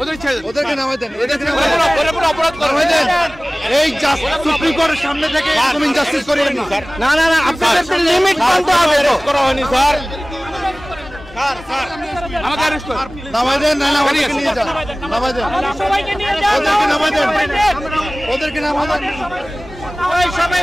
ওদেরকে নামাই দেন, অপরাধ নামাই দেন। এই সুপ্রিম কোর্টের সামনে থেকে এরকম জাস্টিস করিয়েন না। না না না, আপনাদের লিমিট মানতে হবে। করা হয়নি স্যার। আমাকে অ্যারেস্ট করুন, নামাই দেন। না না, ওদেরকে নিয়ে যান, নামাই দেন, সবাইকে নিয়ে যান, ওদেরকে নামাই দেন, ওদেরকে নামাই দেন। ওই সবাই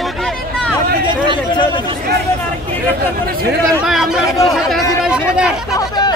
ছেড়ে দেন ভাই, আমরা আপনাদের সাথে আছি ভাই, ছেড়ে দেন।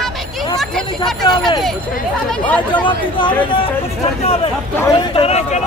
আমি কি করতে কি করতে হবে? ভাই জবাব দিতে হবে, তারা কেন